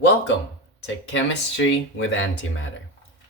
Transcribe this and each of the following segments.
Welcome to Chemistry with Antimatter.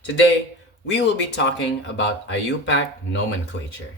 Today, we will be talking about IUPAC nomenclature.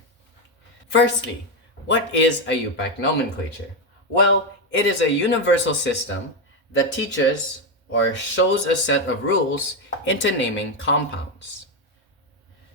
Firstly, what is IUPAC nomenclature? Well, it is a universal system that teaches or shows a set of rules into naming compounds.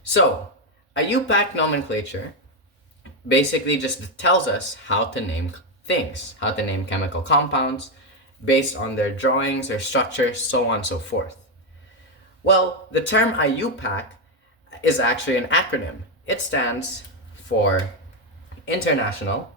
So, IUPAC nomenclature basically just tells us how to name things, how to name chemical compounds based on their drawings, their structure, so on and so forth. Well, the term IUPAC is actually an acronym. It stands for International.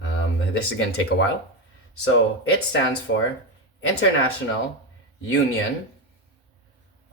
This is going to take a while. So it stands for International Union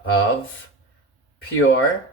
of Pure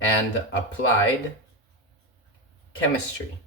and Applied Chemistry.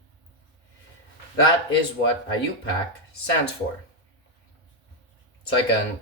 That is what IUPAC stands for. It's like an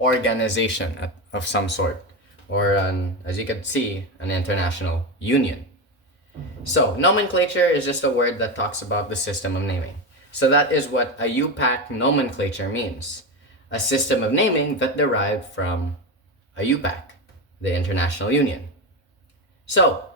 organization of some sort, or as you can see, an international union. So nomenclature is just a word that talks about the system of naming. So that is what IUPAC nomenclature means. A system of naming that derived from IUPAC, the International Union. So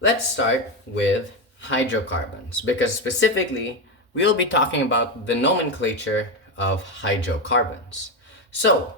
let's start with hydrocarbons, because specifically we'll be talking about the nomenclature of hydrocarbons. So,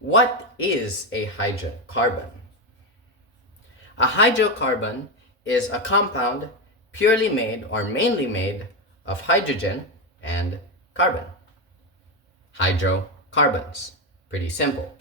what is a hydrocarbon? A hydrocarbon is a compound purely made or mainly made of hydrogen and carbon. Hydrocarbons. Pretty simple.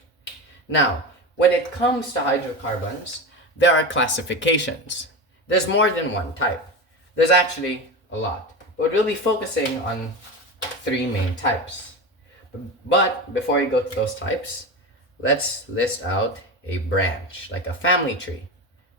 Now, when it comes to hydrocarbons, there are classifications. There's more than one type. There's actually a lot, but we'll be focusing on three main types. But before we go to those types, let's list out a branch, like a family tree,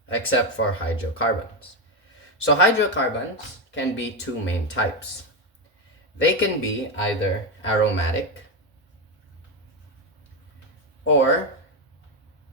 except for hydrocarbons. So hydrocarbons can be two main types. They can be either aromatic or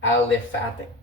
aliphatic,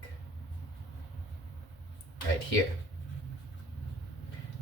right here.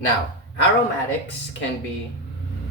Now, aromatics can be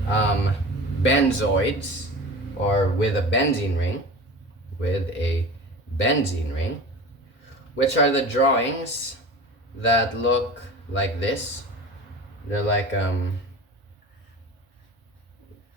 benzoids, or with a benzene ring, which are the drawings that look like this. They're like they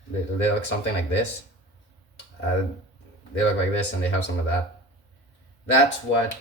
look something like this. They look like this, and they have some of that. That's what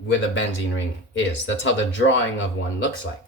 with a benzene ring is. That's how the drawing of one looks like.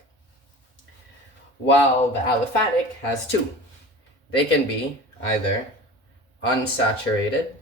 While the aliphatic has two. They can be either unsaturated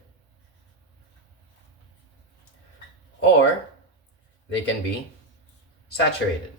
or they can be saturated.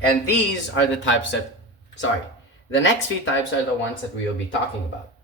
And these are the types the next few types are the ones that we will be talking about.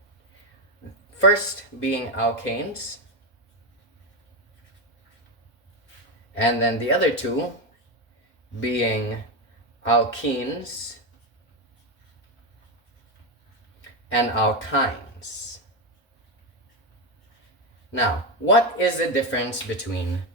First being alkanes, and then the other two being alkenes and alkynes. Now, what is the difference between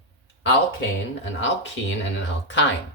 alkane, an alkene, and an alkyne?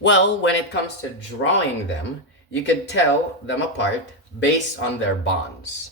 Well, when it comes to drawing them, you could tell them apart based on their bonds.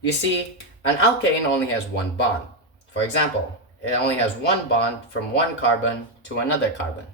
You see, an alkane only has one bond. For example, it only has one bond from one carbon to another carbon.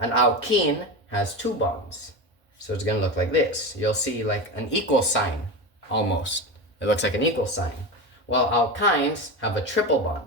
An alkene has two bonds. So it's going to look like this. You'll see like an equal sign, almost. It looks like an equal sign. While alkynes have a triple bond.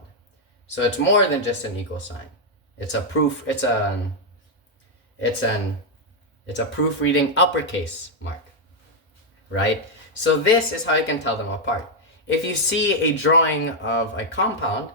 So it's more than just an equal sign. It's a proofreading uppercase mark, right? So this is how you can tell them apart. If you see a drawing of a compound,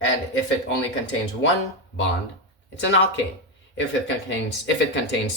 and if it only contains one bond, it's an alkane. If it contains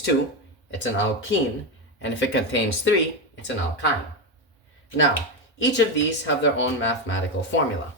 two, it's an alkene, and if it contains three, it's an alkyne. Now, each of these have their own mathematical formula.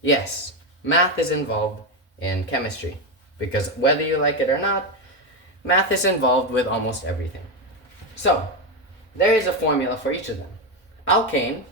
Yes, math is involved in chemistry, because whether you like it or not, math is involved with almost everything. So, there is a formula for each of them. Alkane,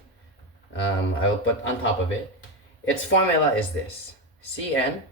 I will put on top of it, its formula is this: Cn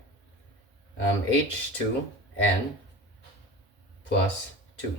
H2n plus 2.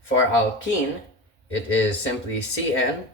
For alkene, it is simply CnH2n.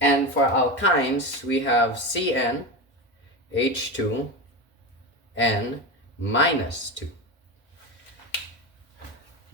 And for alkynes, we have CnH2n minus 2.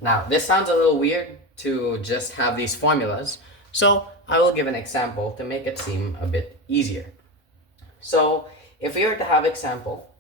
Now, this sounds a little weird to just have these formulas, so I will give an example to make it seem a bit easier. So, if we were to have example,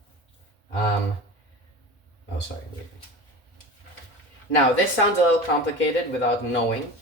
Now, this sounds a little complicated without knowing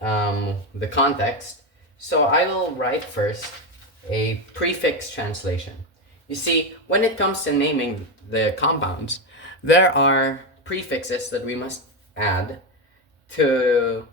the context, so I will write first a prefix translation. You see, when it comes to naming the compounds, there are prefixes that we must add to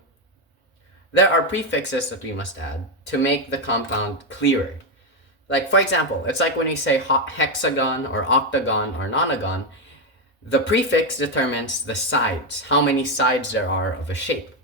make the compound clearer. Like, for example, it's like when you say hexagon or octagon or nonagon, the prefix determines the sides, how many sides there are of a shape.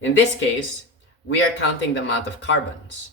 In this case, we are counting the amount of carbons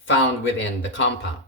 found within the compound.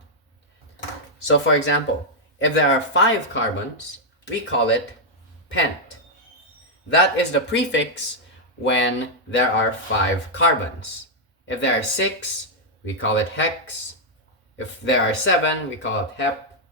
So for example, if there are 5 carbons, we call it pent. That is the prefix when there are 5 carbons. If there are 6, we call it hex. If there are 7, we call it hep,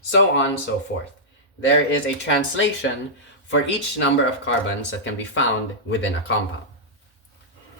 so on and so forth. There is a translation for each number of carbons that can be found within a compound.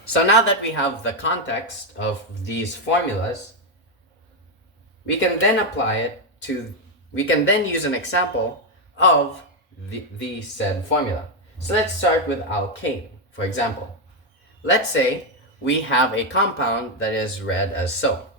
So now that we have the context of these formulas, we can then use an example of the said formula. So let's start with alkane, for example. Let's say we have a compound that is read as so,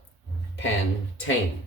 pentane.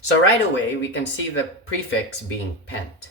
So right away, we can see the prefix being pent,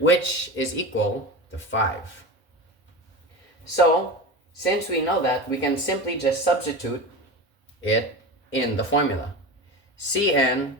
which is equal to 5. So, since we know that, we can simply just substitute it in the formula. CnH2n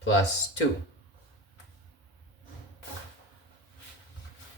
plus 2.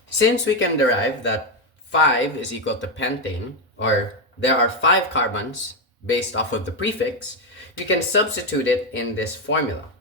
Since we can derive that 5 is equal to pentane, or there are 5 carbons based off of the prefix, we can substitute it in this formula.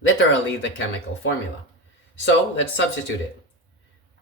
Literally the chemical formula. So let's substitute it.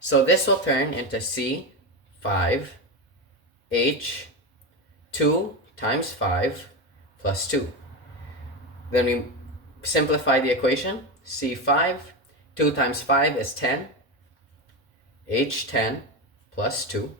So this will turn into C5H2 times 5 plus 2. Then we simplify the equation. C5, 2 times 5 is 10. H10 plus 2.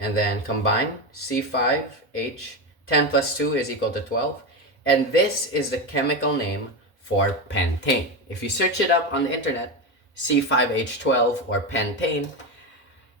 And then combine C5H 10 plus 2 is equal to 12. And this is the chemical name for pentane. If you search it up on the internet, C5H12 or pentane,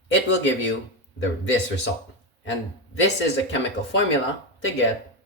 it will give you this result. And this is the chemical formula to get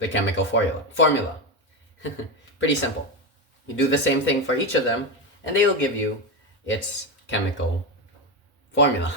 the chemical formula. Pretty simple. You do the same thing for each of them, and they will give you its chemical formula.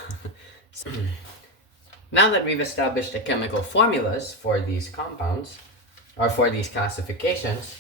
Now that we've established the chemical formulas for these compounds, or for these classifications,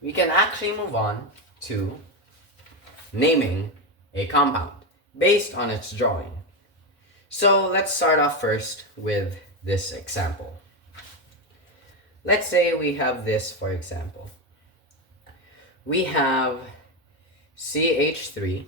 we can actually move on to naming a compound based on its drawing. So let's start off first with this example. Let's say we have this, for example. We have CH3.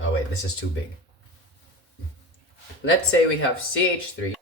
Oh wait, this is too big. Let's say we have CH3.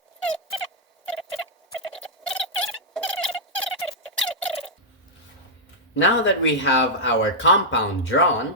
Now that we have our compound drawn,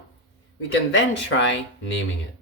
we can then try naming it.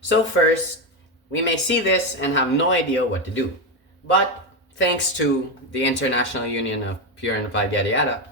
So first, we may see this and have no idea what to do. But thanks to the International Union of Pure and Applied Yada Yada,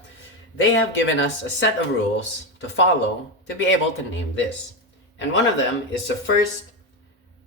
they have given us a set of rules to follow to be able to name this. And one of them is to first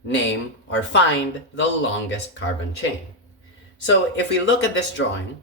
name or find the longest carbon chain. So if we look at this drawing,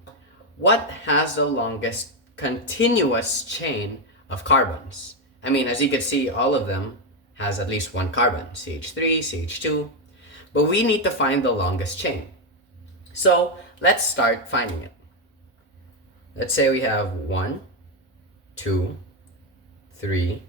what has the longest continuous chain of carbons? I mean, as you can see, all of them has at least one carbon, CH3, CH2, but we need to find the longest chain. So let's start finding it. Let's say we have 1, 2, 3,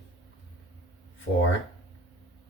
4,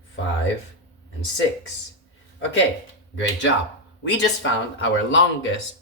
5, and 6. Okay, great job. We just found our longest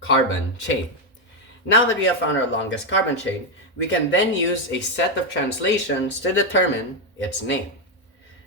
carbon chain. Now that we have found our longest carbon chain, we can then use a set of translations to determine its name.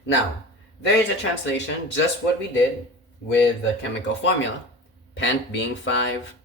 Now, there is a translation, just what we did with the chemical formula, pent being 5,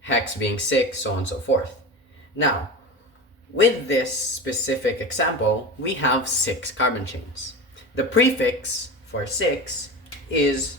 hex being 6, so on and so forth. Now, with this specific example, we have 6 carbon chains. The prefix for 6 is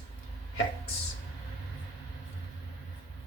hex.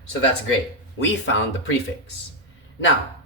So that's great. We found the prefix. Now,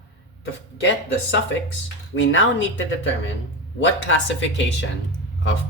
to get the suffix, we now need to determine what classification of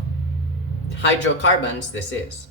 hydrocarbons this is.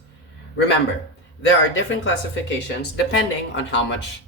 Remember, there are different classifications depending on how much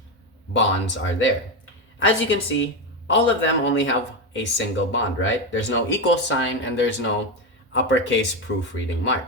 bonds are there. As you can see, all of them only have a single bond, right? There's no equal sign and there's no uppercase proofreading mark.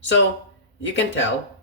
So you can tell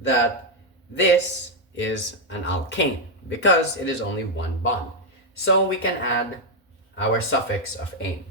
that this is an alkane because it is only one bond. So we can add our suffix of ane.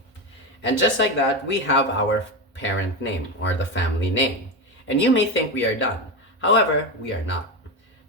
And just like that, we have our parent name or the family name. And you may think we are done. However, we are not.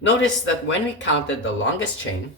Notice that when we counted the longest chain,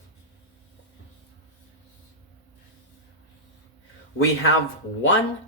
we have one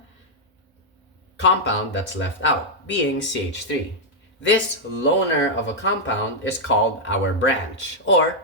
compound that's left out, being CH3. This loner of a compound is called our branch or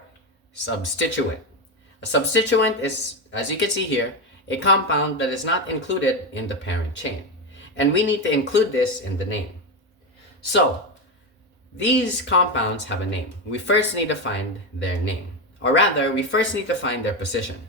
substituent. A substituent is, as you can see here, a compound that is not included in the parent chain. And we need to include this in the name. So, these compounds have a name. We first need to find their name. Or rather, we first need to find their position.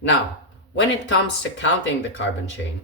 Now, when it comes to counting the carbon chain,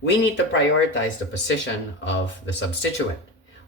we need to prioritize the position of the substituent.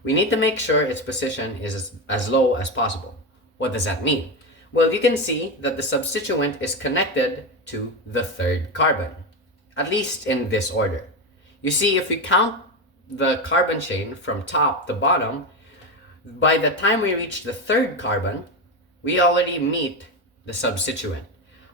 We need to make sure its position is as low as possible. What does that mean? Well, you can see that the substituent is connected to the third carbon, at least in this order. You see, if we count the carbon chain from top to bottom, by the time we reach the third carbon, we already meet the substituent.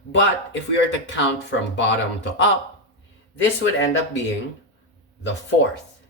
But if we were to count from bottom to up, this would end up being the fourth,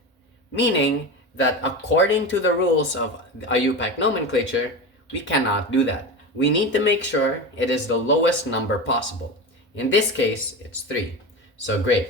meaning that according to the rules of IUPAC nomenclature, we cannot do that. We need to make sure it is the lowest number possible. In this case, it's 3. So great.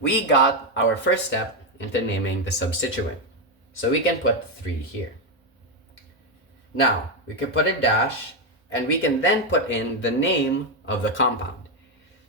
We got our first step into naming the substituent. So we can put 3 here. Now, we can put a dash, and we can then put in the name of the compound.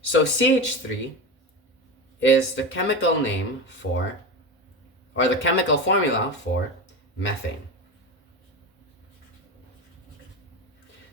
So CH3 is the chemical name for, or the chemical formula for methane.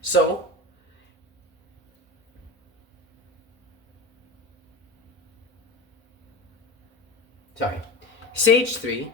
So, CH3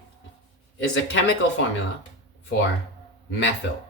is the chemical formula for methyl.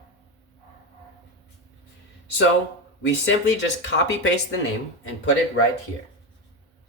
So, we simply just copy paste the name and put it right here,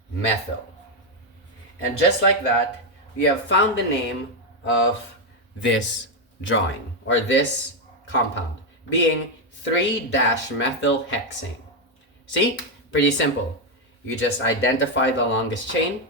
methyl. And just like that, we have found the name of this drawing, or this compound, being 3-methylhexane. See? Pretty simple. You just identify the longest chain,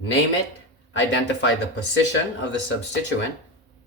name it, identify the position of the substituent,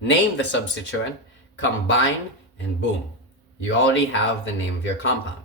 name the substituent, combine, and boom. You already have the name of your compound.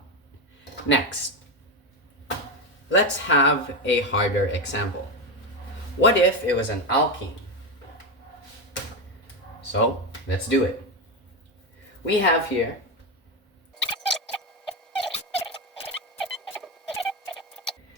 Next, let's have a harder example. What if it was an alkene? So, let's do it. We have here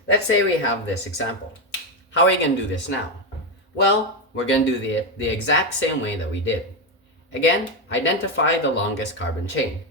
let's say we have this example. How are you going to do this now? Well, we're going to do the exact same way that we did. Again, identify the longest carbon chain,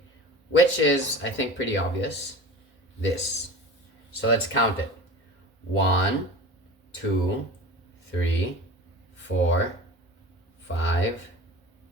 which is, I think, pretty obvious. This. So let's count it. 1, 2, 3, 4, 5,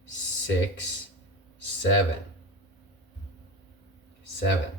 6, 7. 7.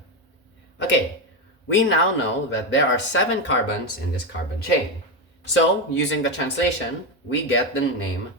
Okay, we now know that there are 7 carbons in this carbon chain. So, using the translation, we get the name,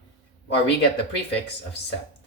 or we get the prefix of sept.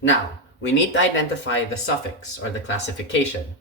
Now, we need to identify the suffix, or the classification.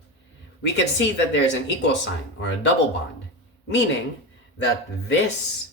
We can see that there's an equal sign, or a double bond, meaning that this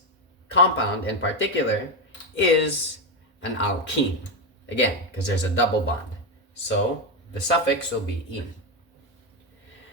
compound in particular is an alkene. Again, because there's a double bond. So, the suffix will be -ine.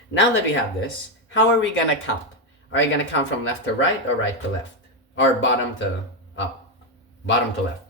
Now that we have this, how are we going to count? Are you going to count from left to right or right to left? Or bottom to up? Bottom to left.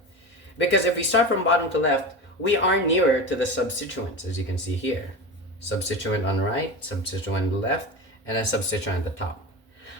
Because if we start from bottom to left, we are nearer to the substituents, as you can see here. Substituent on the right, substituent on the left, and a substituent at the top.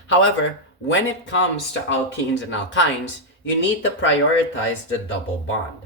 However, when it comes to alkenes and alkynes, you need to prioritize the double bond.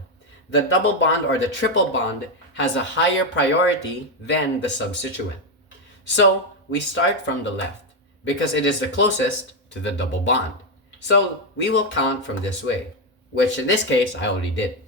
The double bond or the triple bond has a higher priority than the substituent. So we start from the left because it is the closest to the double bond. So we will count from this way, which in this case I already did.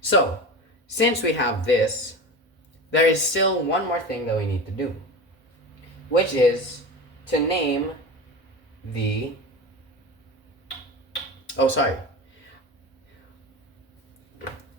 So since we have this, there is still one more thing that we need to do, which is to name the,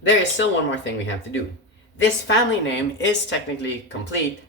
there is still one more thing we have to do. This family name is technically complete.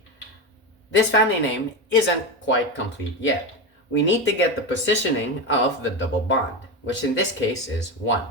This family name isn't quite complete yet. We need to get the positioning of the double bond, which in this case is 1.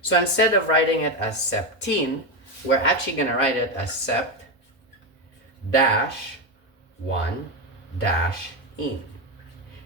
So instead of writing it as septene, we're actually going to write it as sept dash 1 dash ene,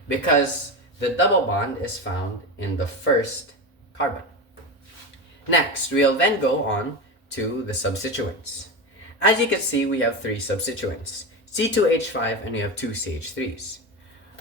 because the double bond is found in the first carbon. Next, we'll then go on to the substituents. As you can see, we have 3 substituents, C2H5, and we have 2 CH3s.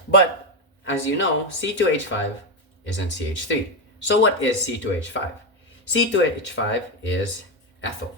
But as you know, C2H5 isn't CH3. So what is C2H5? C2H5 is ethyl.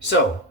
So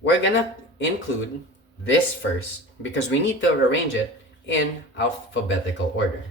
we're gonna include this first because we need to arrange it in alphabetical order.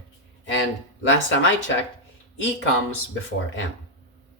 And last time I checked, E comes before M.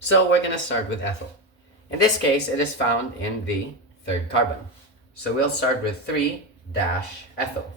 So we're gonna start with ethyl. In this case, it is found in the 3rd carbon. So we'll start with 3-ethyl.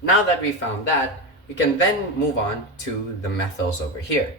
Now that we found that, we can then move on to the methyls over here.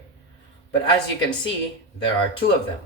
But as you can see, there are 2 of them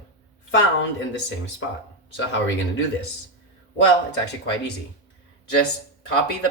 found in the same spot. So how are we going to do this? Well, it's actually quite easy. Just copy the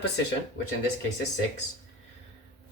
position, which in this case is 6.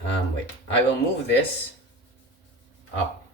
I will move this up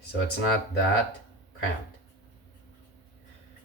so it's not that cramped.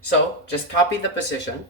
So just copy the position,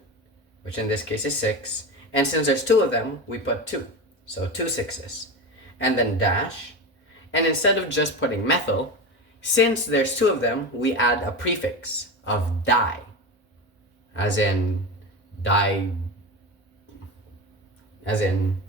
which in this case is 6, and since there's 2 of them, we put 2. So 2 6s. And then dash, and instead of just putting methyl, since there's 2 of them, we add a prefix of di, as in di, as in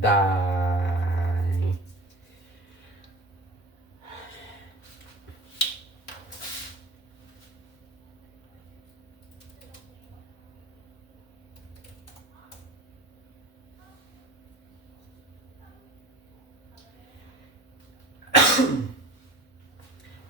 di.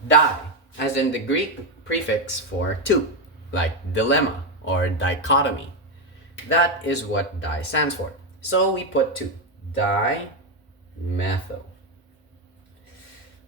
Di, as in the Greek prefix for 2, like dilemma or dichotomy. That is what di stands for. So we put 2, dimethyl.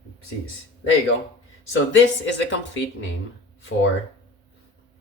Oopsies. There you go. So this is the complete name for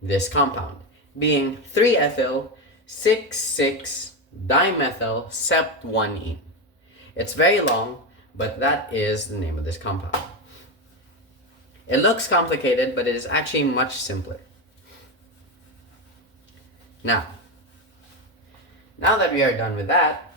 this compound, being 3-ethyl 6,6-dimethyl sept 1-ene. It's very long, but that is the name of this compound. It looks complicated, but it is actually much simpler. Now that we are done with that,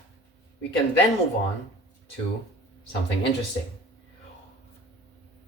we can then move on to something interesting.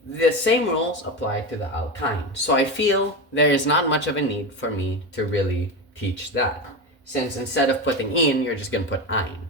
The same rules apply to the alkyne, so I feel there is not much of a need for me to really teach that, since instead of putting "ene," you're just going to put "-ine."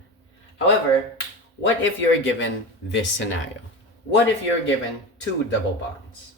However, what if you're given this scenario? What if you're given 2 double bonds?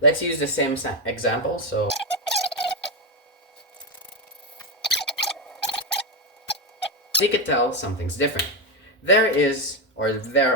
Let's use the same example. So you could tell something's different. There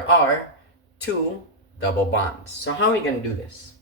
are 2 double bonds. So how are we going to do this?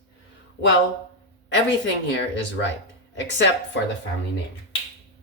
Well, everything here is right, except for the family name,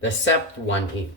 the sept 1-ene.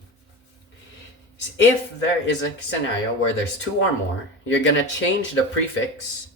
If there is a scenario where there's 2 or more, you're going to change the prefix.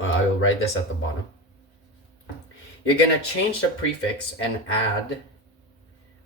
I will write this at the bottom. You're going to change the prefix and add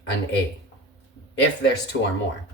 an A if there's 2 or more.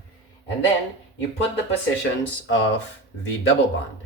And then you put the positions of the double bond,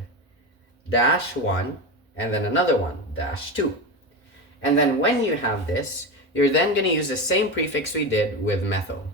-1, and then another one, -2. And then when you have this, you're then going to use the same prefix we did with methyl.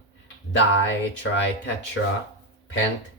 Di, tri, tetra, pent.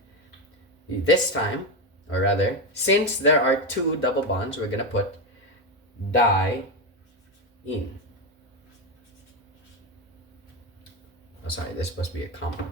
This time, or rather, since there are two double bonds, we're going to put di in. Oh, sorry, this must be a comma.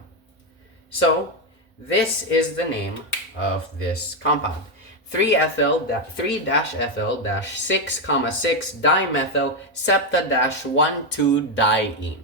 So, this is the name of this compound. 3-ethyl-6,6 septa-1,2-diene.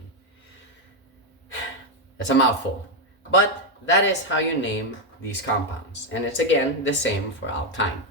That's a mouthful. But that is how you name these compounds. And it's again the same for alkyne.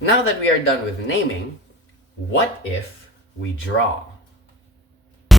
Now that we are done with naming, what if we draw?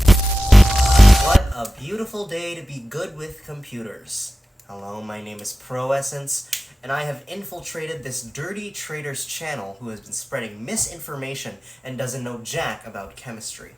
What a beautiful day to be good with computers. Hello, my name is ProEssence, and I have infiltrated this dirty trader's channel who has been spreading misinformation and doesn't know jack about chemistry.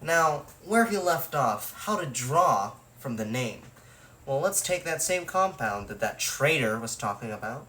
Now, where he left off, how to draw from the name. Well, let's take that same compound that trader was talking about.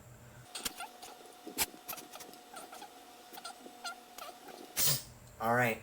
Alright.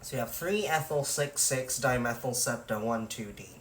So you have 3-ethyl-6,6-dimethyl-septa-1,2-diene.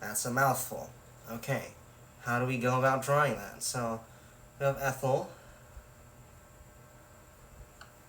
That's a mouthful. Okay. How do we go about drawing that? So, we have ethyl.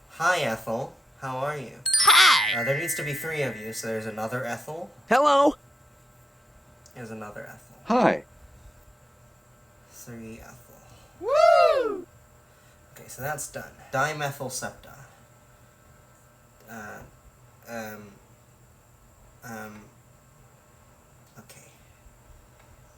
Hi, Ethel. How are you? Hi! There needs to be 3 of you, so there's another Ethel. Hello! There's another Ethel. Hi. 3 Ethel. Woo! Okay, so that's done. Dimethyl septa. Okay.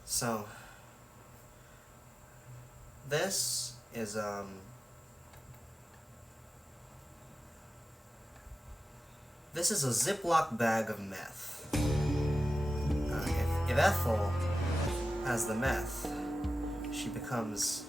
So, this is, this is a Ziploc bag of meth. If Ethel has the meth, she becomes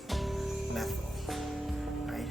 methyl. Right?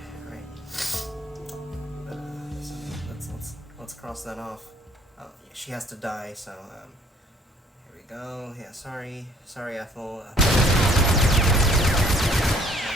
So let's cross that off. Oh, she has to die, so, here we go. Yeah, sorry Ethel.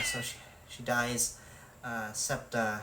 So she dies. Septa.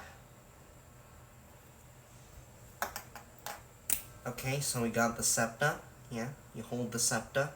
Okay, so we got the septa. Yeah, you hold the septa.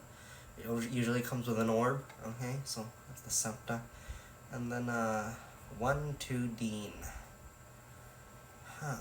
It usually comes with an orb. Okay, so that's the septa. And then 1,2-diene. Huh.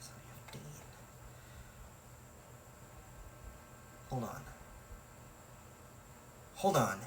So you have diene. Hold on.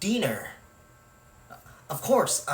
Diener. Of course,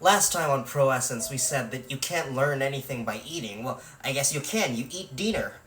last time on ProEssence we said that you can't learn anything by eating. Well, I guess you can. You eat diener.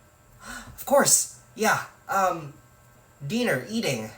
Of course. Yeah. Diener, eating.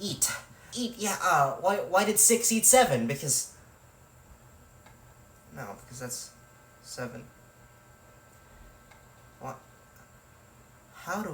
Eat, yeah, why did 6 eat 7? Because that's 7. What? How do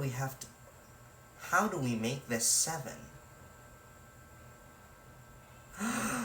we make this 7?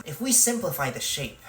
If we simplify the shape,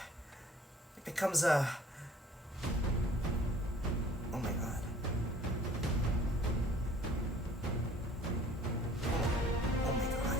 it becomes a... Oh my god. Oh my god.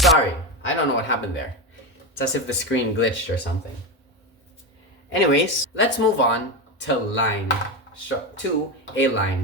Sorry, I don't know what happened there. It's as if the screen glitched or something. Anyways, let's move on to a line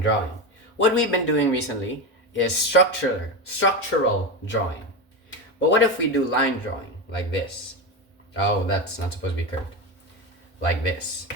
drawing. What we've been doing recently is structural drawing. But what if we do line drawing like this? Oh, that's not supposed to be curved. Like this.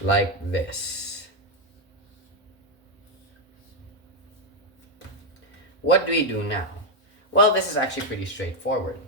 Like this. What do we do now? Well, this is actually pretty straightforward.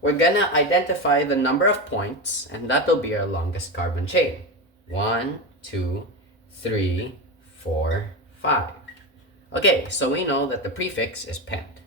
We're gonna identify the number of points, and that will be our longest carbon chain. 1, 2, 3, 4, 5. Okay, so we know that the prefix is pent.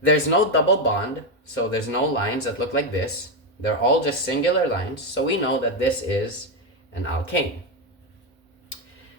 There's no double bond, so there's no lines that look like this. They're all just singular lines, so we know that this is an alkane.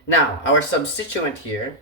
Now, our substituent here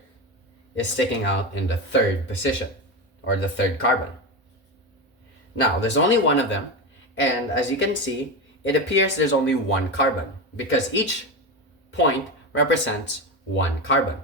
is sticking out in the 3rd position. or the third carbon. Now, there's only one of them, and as you can see, it appears there's only one carbon because each point represents one carbon.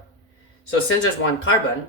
So since there's one carbon,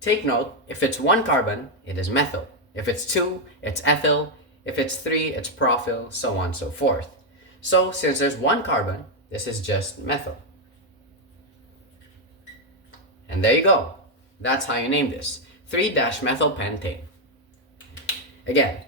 take note, if it's one carbon, it is methyl. If it's two, it's ethyl. If it's three, it's propyl, so on and so forth. So since there's one carbon, this is just methyl. And there you go. That's how you name this. 3-methylpentane. Again,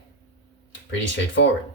pretty straightforward.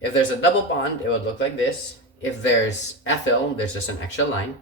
If there's a double bond, it would look like this. If there's ethyl, there's just an extra line.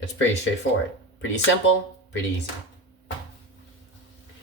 It's pretty straightforward. Pretty simple, pretty easy.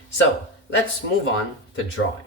So, let's move on to drawing.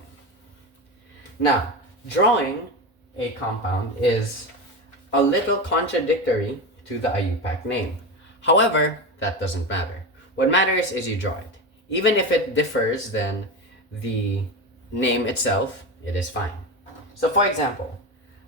Now, drawing a compound is a little contradictory to the IUPAC name. However, that doesn't matter. What matters is you draw it. Even if it differs than the name itself, it is fine. So for example,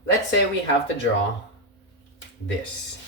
let's say we have to draw this.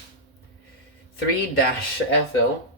3-ethyl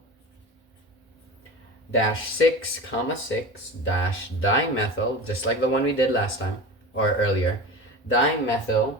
6,6 dimethyl, just like the one we did last time or earlier, dimethyl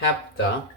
hepta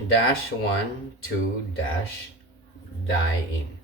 -1,2-diene.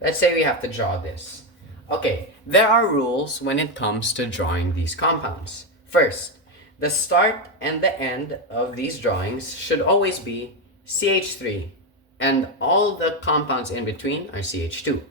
Let's say we have to draw this. Okay, there are rules when it comes to drawing these compounds. First, the start and the end of these drawings should always be CH3, and all the compounds in between are CH2.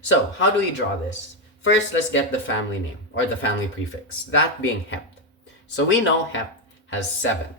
So, how do we draw this? First, let's get the family name, or the family prefix, that being hept. So we know hept has 7.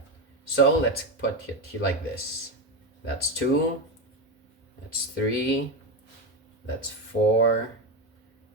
So let's put it here like this. That's 2, that's 3, that's 4,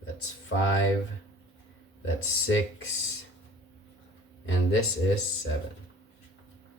that's 5, that's 6, and this is 7.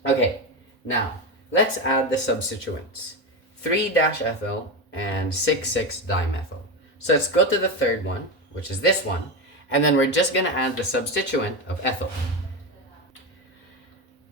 Okay, now let's add the substituents. 3-ethyl and 6,6-dimethyl. So let's go to the third one, which is this one, and then we're just gonna add the substituent of ethyl.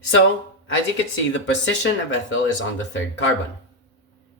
So, as you can see, the position of ethyl is on the third carbon.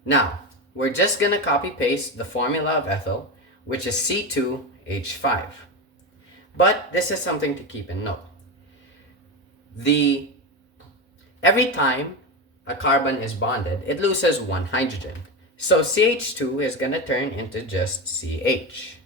Now, we're just gonna copy paste the formula of ethyl, which is C2H5. But this is something to keep in note. Every time a carbon is bonded, it loses one hydrogen. So CH2 is gonna turn into just CH.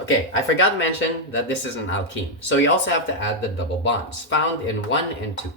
Okay, I forgot to mention that this is an alkene. So we also have to add the double bonds found in 1 and 2.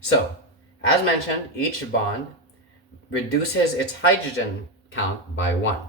So, as mentioned, each bond reduces its hydrogen count by 1.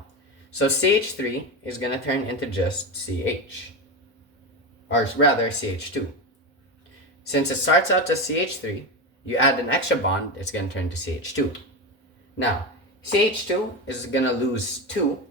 So CH3 is going to turn into just CH. Or rather, CH2. Since it starts out as CH3, you add an extra bond, it's going to turn to CH2. Now, CH2 is going to lose 2.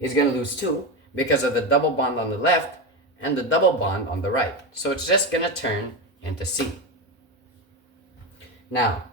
Is going to lose 2 because of the double bond on the left and the double bond on the right. So it's just going to turn into C. Now,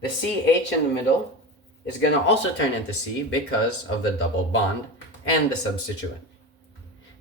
the CH in the middle is going to also turn into C because of the double bond and the substituent.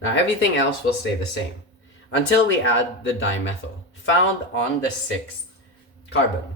Now, everything else will stay the same until we add the dimethyl found on the 6th carbon.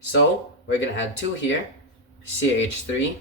So we're going to add 2 here, CH3,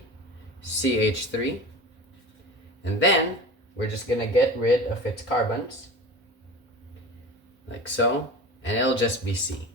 CH3, and then we're just going to get rid of its carbons, like so, and it'll just be C.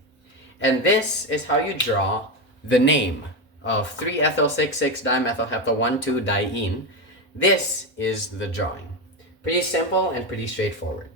And this is how you draw the name of 3-ethyl-6,6-dimethylhepta-1,2-diene. This is the drawing. Pretty simple and pretty straightforward.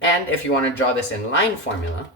And if you want to draw this in line formula,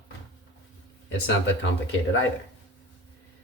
it's not that complicated either.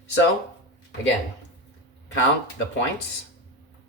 So, again, count the points.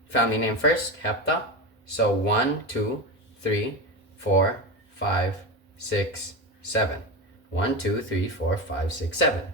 Family name first, hepta. So 1, 2, 3, 4, 5, 6, 7. 1, 2, 3, 4, 5, 6, 7.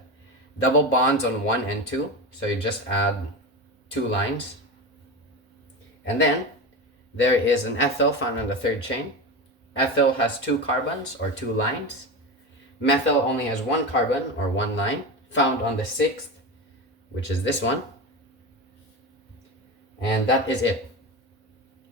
Double bonds on 1 and 2. So you just add 2 lines. And then there is an ethyl found on the third chain. Ethyl has 2 carbons or 2 lines. Methyl only has 1 carbon or 1 line found on the 6th, which is this one. And that is it.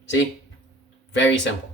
See? Very simple.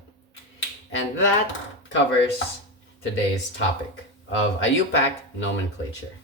And that covers today's topic of IUPAC nomenclature.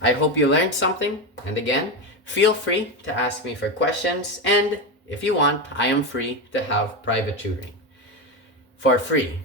I hope you learned something, and again, Feel free to ask me for questions, and if you want, I am free to have private tutoring. For free.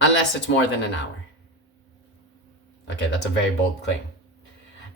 Unless it's more than an hour. Okay, that's a very bold claim.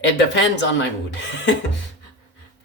It depends on my mood.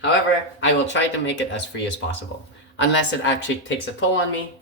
However, I will try to make it as free as possible. Unless it actually takes a toll on me,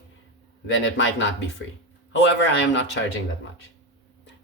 then it might not be free. However, I am not charging that much.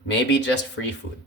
Maybe just free food.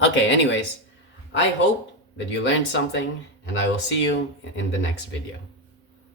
Okay, anyways, I hope that you learned something, and I will see you in the next video.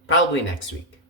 Probably next week.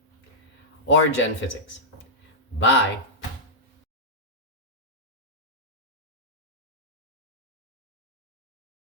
Or Gen Physics. Bye!